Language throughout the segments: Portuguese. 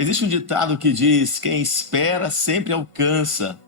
Existe um ditado que diz: quem espera sempre alcança.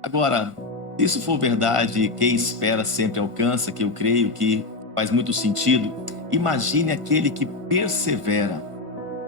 Agora, se isso for verdade, quem espera sempre alcança, que eu creio que faz muito sentido, imagine aquele que persevera.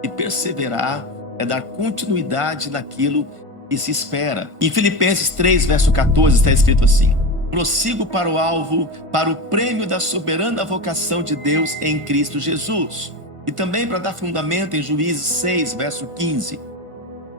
E perseverar é dar continuidade naquilo que se espera. Em Filipenses 3, verso 14, está escrito assim: prossigo para o alvo, para o prêmio da soberana vocação de Deus em Cristo Jesus. E também para dar fundamento em Juízes 6, verso 15.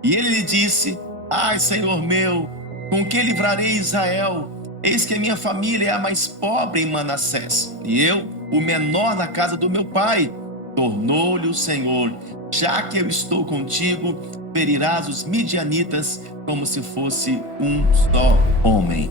E ele lhe disse: ai, Senhor meu, com que livrarei Israel? Eis que a minha família é a mais pobre em Manassés, e eu, o menor na casa do meu pai. Tornou-lhe o Senhor: já que eu estou contigo, ferirás os midianitas como se fosse um só homem.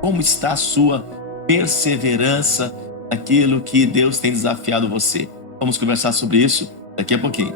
Como está a sua perseverança naquilo que Deus tem desafiado você? Vamos conversar sobre isso daqui a pouquinho.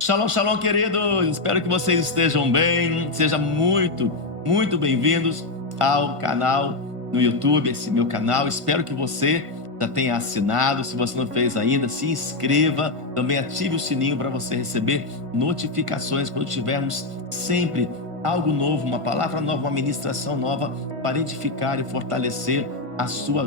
Shalom, shalom, queridos. Espero que vocês estejam bem. Sejam muito bem-vindos ao canal no YouTube, esse meu canal. Espero que você já tenha assinado. Se você não fez ainda, se inscreva. Também ative o sininho para você receber notificações quando tivermos sempre algo novo, uma palavra nova, uma ministração nova para edificar e fortalecer a sua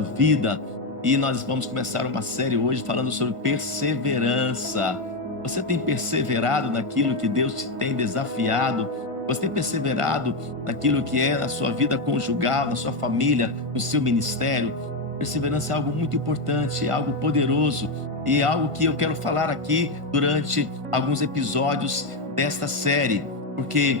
vida. E nós vamos começar uma série hoje falando sobre perseverança. Você tem perseverado naquilo que Deus te tem desafiado? Você tem perseverado naquilo que é a sua vida conjugal, na sua família, no seu ministério? Perseverança é algo muito importante, é algo poderoso e é algo que eu quero falar aqui durante alguns episódios desta série. Porque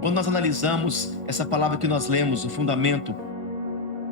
quando nós analisamos essa palavra que nós lemos, o fundamento,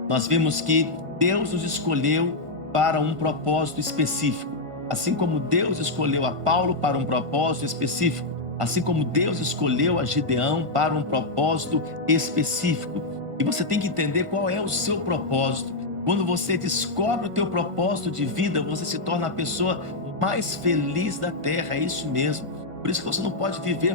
nós vimos que Deus nos escolheu para um propósito específico. Assim como Deus escolheu a Paulo para um propósito específico, assim como Deus escolheu a Gideão para um propósito específico. E você tem que entender qual é o seu propósito. Quando você descobre o teu propósito de vida, você se torna a pessoa mais feliz da terra, é isso mesmo. Por isso que você não pode viver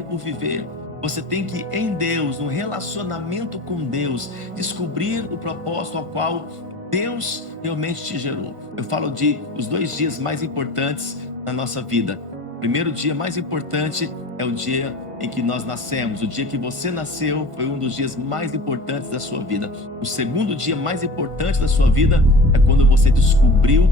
por viver. Você tem que, em Deus, no relacionamento com Deus, descobrir o propósito ao qual Deus realmente te gerou. Eu falo dos 2 dias mais importantes na nossa vida. O primeiro dia mais importante é o dia em que nós nascemos. O dia que você nasceu foi um dos dias mais importantes da sua vida. O segundo dia mais importante da sua vida é quando você descobriu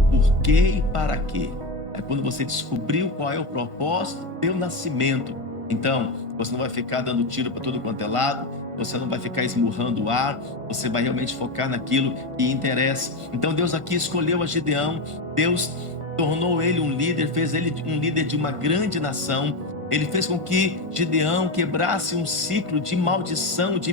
por quê e para quê. É quando você descobriu qual é o propósito do teu nascimento. Então, você não vai ficar dando tiro para todo quanto é lado, você não vai ficar esmurrando o ar, você vai realmente focar naquilo que interessa. Então Deus aqui escolheu a Gideão, Deus tornou ele um líder, fez ele um líder de uma grande nação. Ele fez com que Gideão quebrasse um ciclo de maldição, de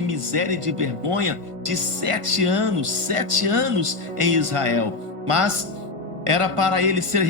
miséria e de vergonha de 7 anos em Israel. Mas era para ele ser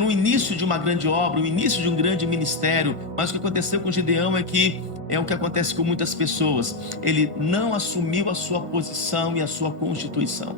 o início de uma grande obra, o início de um grande ministério. Mas o que aconteceu com Gideão é o que acontece com muitas pessoas. Ele não assumiu a sua posição e a sua constituição.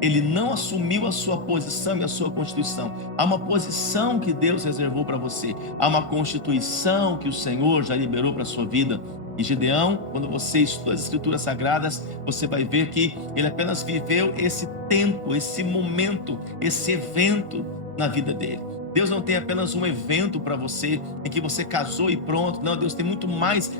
Ele não assumiu a sua posição e a sua constituição. Há uma posição que Deus reservou para você. Há uma constituição que o Senhor já liberou para a sua vida. E Gideão, quando você estuda as Escrituras Sagradas, você vai ver que ele apenas viveu esse tempo, esse momento, esse evento na vida dele. Deus não tem apenas um evento para você em que você casou e pronto. Não, Deus tem muito mais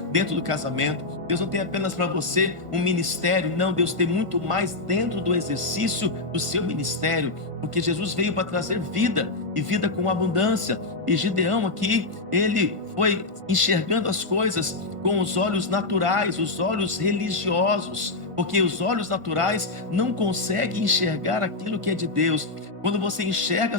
dentro do casamento. Deus não tem apenas para você um ministério. Não, Deus tem muito mais dentro do exercício do seu ministério, porque Jesus veio para trazer vida e vida com abundância. E Gideão aqui, ele foi enxergando as coisas com os olhos naturais, os olhos religiosos, porque os olhos naturais não conseguem enxergar aquilo que é de Deus. Quando você enxerga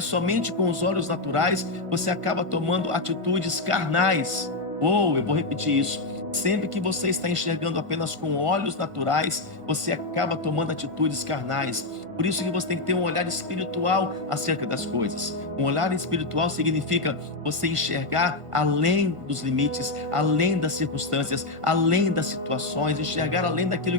somente com os olhos naturais, você acaba tomando atitudes carnais. Eu vou repetir isso. Sempre que você está enxergando apenas com olhos naturais, você acaba tomando atitudes carnais. Por isso que você tem que ter um olhar espiritual acerca das coisas. Um olhar espiritual significa você enxergar além dos limites, além das circunstâncias, além das situações, enxergar além daquilo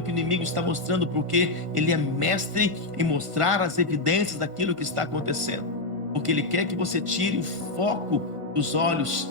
que o inimigo está mostrando, porque ele é mestre em mostrar as evidências daquilo que está acontecendo. Porque ele quer que você tire o foco dos olhos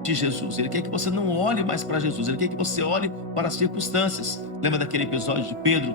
de Jesus. Ele quer que você não olhe mais para Jesus, ele quer que você olhe para as circunstâncias. Lembra daquele episódio de Pedro,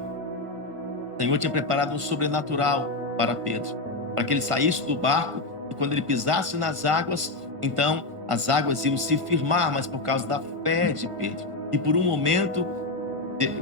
O Senhor tinha preparado um sobrenatural para Pedro, para que ele saísse do barco e quando ele pisasse nas águas, então as águas iam se firmar, mas por causa da fé de Pedro. E por um momento,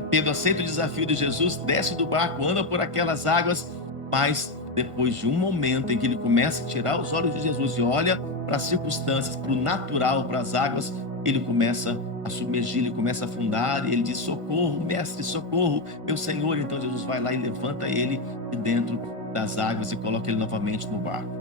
Pedro aceita o desafio de Jesus, desce do barco, anda por aquelas águas, mas depois de um momento em que ele começa a tirar os olhos de Jesus e olha para as circunstâncias, para o natural, para as águas, ele começa a submergir, ele começa a afundar, e ele diz: socorro, mestre, socorro, meu Senhor. Então Jesus vai lá e levanta ele de dentro das águas e coloca ele novamente no barco.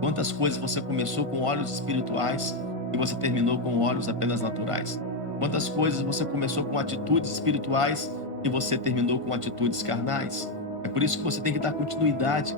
Quantas coisas você começou com olhos espirituais e você terminou com olhos apenas naturais? Quantas coisas você começou com atitudes espirituais e você terminou com atitudes carnais? É por isso que você tem que dar continuidade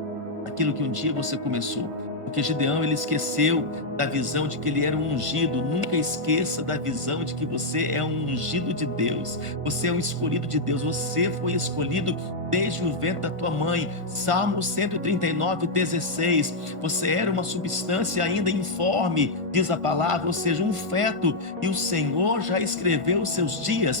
àquilo que um dia você começou. Porque Gideão, ele esqueceu da visão de que ele era um ungido. Nunca esqueça da visão de que você é um ungido de Deus. Você é um escolhido de Deus. Você foi escolhido desde o ventre da tua mãe. Salmo 139, 16. Você era uma substância ainda informe, diz a palavra, ou seja, um feto. E o Senhor já escreveu os seus dias,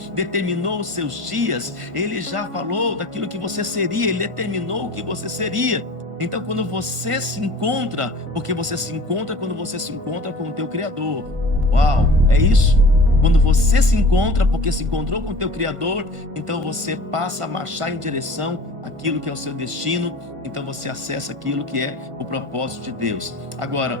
determinou os seus dias. Ele já falou daquilo que você seria, ele determinou o que você seria. Então, quando você se encontra, porque você se encontra quando você se encontra com o teu Criador. Uau, é isso. Quando você se encontra, porque se encontrou com o teu Criador, então você passa a marchar em direção àquilo que é o seu destino, então você acessa aquilo que é o propósito de Deus. Agora,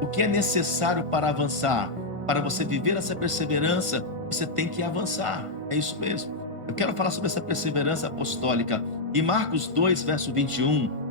o que é necessário para avançar? Para você viver essa perseverança, você tem que avançar. É isso mesmo. Eu quero falar sobre essa perseverança apostólica. Em Marcos 2, verso 21,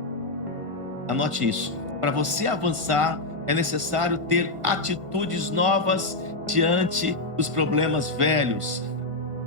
anote isso. Para você avançar, é necessário ter atitudes novas diante dos problemas velhos.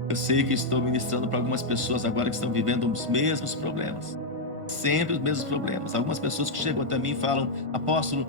Eu sei que estou ministrando para algumas pessoas agora que estão vivendo os mesmos problemas. Sempre os mesmos problemas. Algumas pessoas que chegam até mim e falam: apóstolo,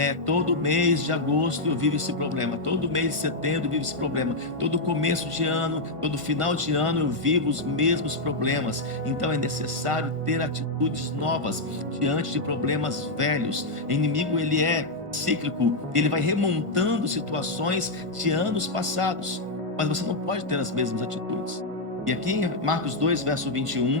todo mês de agosto eu vivo esse problema, todo mês de setembro eu vivo esse problema, todo começo de ano, todo final de ano eu vivo os mesmos problemas. Então é necessário ter atitudes novas diante de problemas velhos. O inimigo, ele é cíclico, ele vai remontando situações de anos passados, mas você não pode ter as mesmas atitudes. E aqui em Marcos 2, verso 21,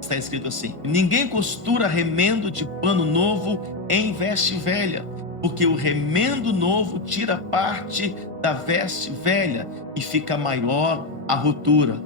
está escrito assim: ninguém costura remendo de pano novo em veste velha, porque o remendo novo tira parte da veste velha e fica maior a rotura.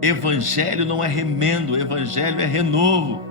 Evangelho não é remendo, evangelho é renovo.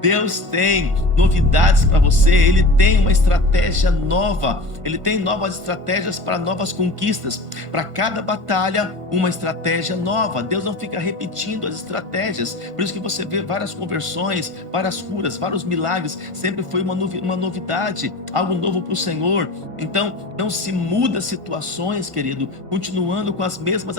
Deus tem novidades para você, Ele tem uma estratégia nova, Ele tem novas estratégias para novas conquistas, para cada batalha uma estratégia nova. Deus não fica repetindo as estratégias, por isso que você vê várias conversões, várias curas, vários milagres, sempre foi uma novidade, algo novo para o Senhor. Então não se muda situações, querido, continuando com as mesmas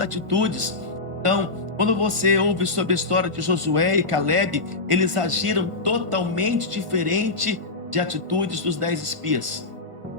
atitudes. Então, quando você ouve sobre a história de Josué e Caleb, eles agiram totalmente diferente de atitudes dos 10 espias.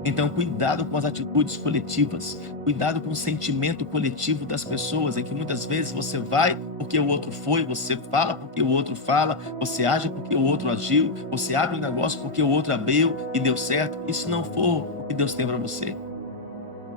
Então, cuidado com as atitudes coletivas, cuidado com o sentimento coletivo das pessoas, em que muitas vezes você vai porque o outro foi, você fala porque o outro fala, você age porque o outro agiu, você abre um negócio porque o outro abriu e deu certo. Isso não for o que Deus tem para você.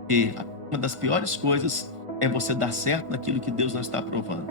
E uma das piores coisas é você dar certo naquilo que Deus não está aprovando.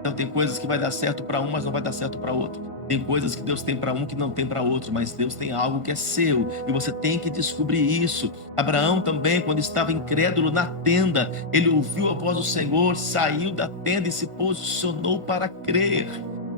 Então tem coisas que vai dar certo para um, mas não vai dar certo para outro. Tem coisas que Deus tem para um que não tem para outro, mas Deus tem algo que é seu e você tem que descobrir isso. Abraão também, quando estava incrédulo na tenda, ele ouviu a voz do Senhor, saiu da tenda e se posicionou para crer.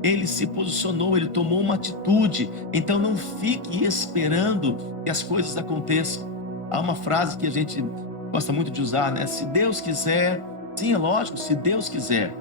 Ele se posicionou, ele tomou uma atitude. Então não fique esperando que as coisas aconteçam. Há uma frase que a gente gosta muito de usar, né? Se Deus quiser, sim, é lógico, se Deus quiser,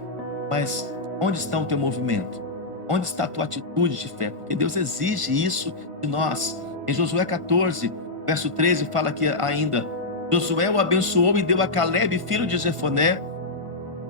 mas onde está o teu movimento? Onde está a tua atitude de fé? Porque Deus exige isso de nós. Em Josué 14, verso 13, fala aqui ainda: Josué o abençoou e deu a Caleb, filho de Jefoné,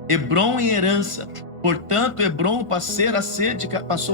Hebrom em herança. Portanto, Hebrom passou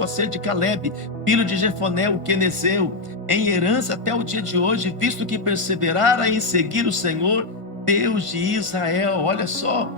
a ser de Caleb, filho de Jefoné, o quenezeu, em herança até o dia de hoje, visto que perseverara em seguir o Senhor, Deus de Israel. Olha só,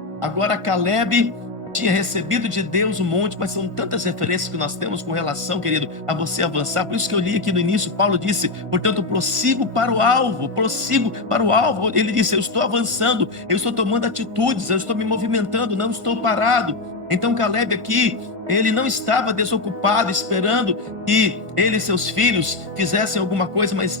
agora Caleb tinha recebido de Deus um monte, mas são tantas referências que nós temos com relação, querido, a você avançar. Por isso que eu li aqui no início, Paulo disse: portanto, prossigo para o alvo, prossigo para o alvo. Ele disse: eu estou avançando, eu estou tomando atitudes, eu estou me movimentando, não estou parado. Então Caleb aqui, ele não estava desocupado esperando que ele e seus filhos fizessem alguma coisa, mas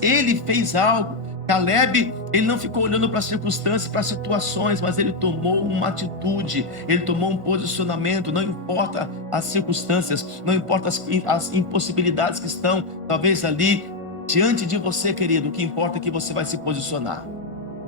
ele fez algo. Caleb, ele não ficou olhando para as circunstâncias, para as situações, mas ele tomou uma atitude, ele tomou um posicionamento. Não importa as circunstâncias, não importa as impossibilidades que estão talvez ali diante de você, querido, o que importa é que você vai se posicionar.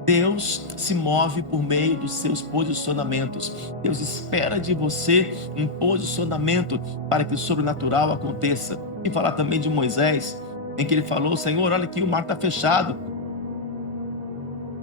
Deus se move por meio dos seus posicionamentos. Deus espera de você um posicionamento para que o sobrenatural aconteça. E falar também de Moisés, em que ele falou: Senhor, olha aqui, o mar está fechado.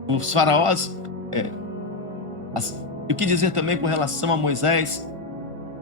Os faraós, o que dizer também com relação a Moisés,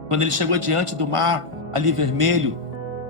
quando ele chegou diante do mar ali vermelho,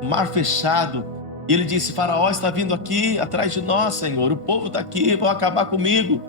o mar fechado, e ele disse: Faraó está vindo aqui atrás de nós, Senhor, o povo está aqui, vão acabar comigo.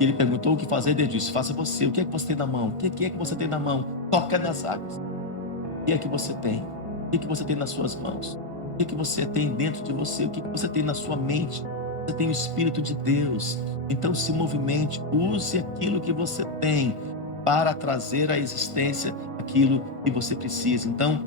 E ele perguntou o que fazer, Deus disse: faça você, o que é que você tem na mão? O que é que você tem na mão? Toca nas águas. O que é que você tem? O que é que você tem nas suas mãos? O que é que você tem dentro de você? O que é que você tem na sua mente? Você tem o Espírito de Deus. Então se movimente, use aquilo que você tem para trazer à existência aquilo que você precisa. Então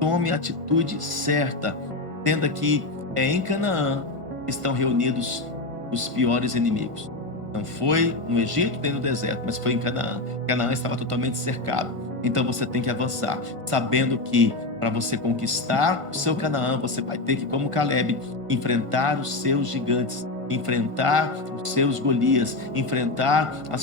tome a atitude certa. Entenda que em Canaã estão reunidos os piores inimigos. Não foi no Egito nem no deserto, mas foi em Canaã. Canaã estava totalmente cercado. Então você tem que avançar, sabendo que para você conquistar o seu Canaã, você vai ter que, como Caleb, enfrentar os seus gigantes, enfrentar os seus Golias, enfrentar as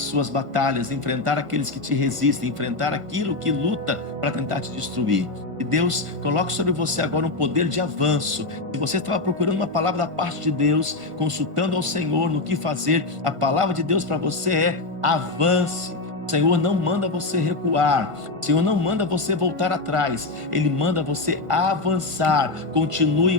suas batalhas, enfrentar aqueles que te resistem, enfrentar aquilo que luta para tentar te destruir. E Deus coloque sobre você agora um poder de avanço. Se você estava procurando uma palavra da parte de Deus, consultando ao Senhor no que fazer, a palavra de Deus para você é: avance. O Senhor não manda você recuar, o Senhor não manda você voltar atrás, Ele manda você avançar. Continue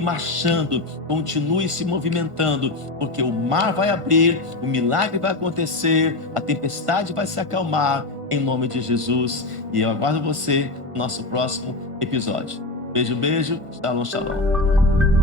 marchando, continue se movimentando, porque o mar vai abrir, o milagre vai acontecer, a tempestade vai se acalmar, em nome de Jesus. E eu aguardo você no nosso próximo episódio. Beijo, beijo, shalom, shalom.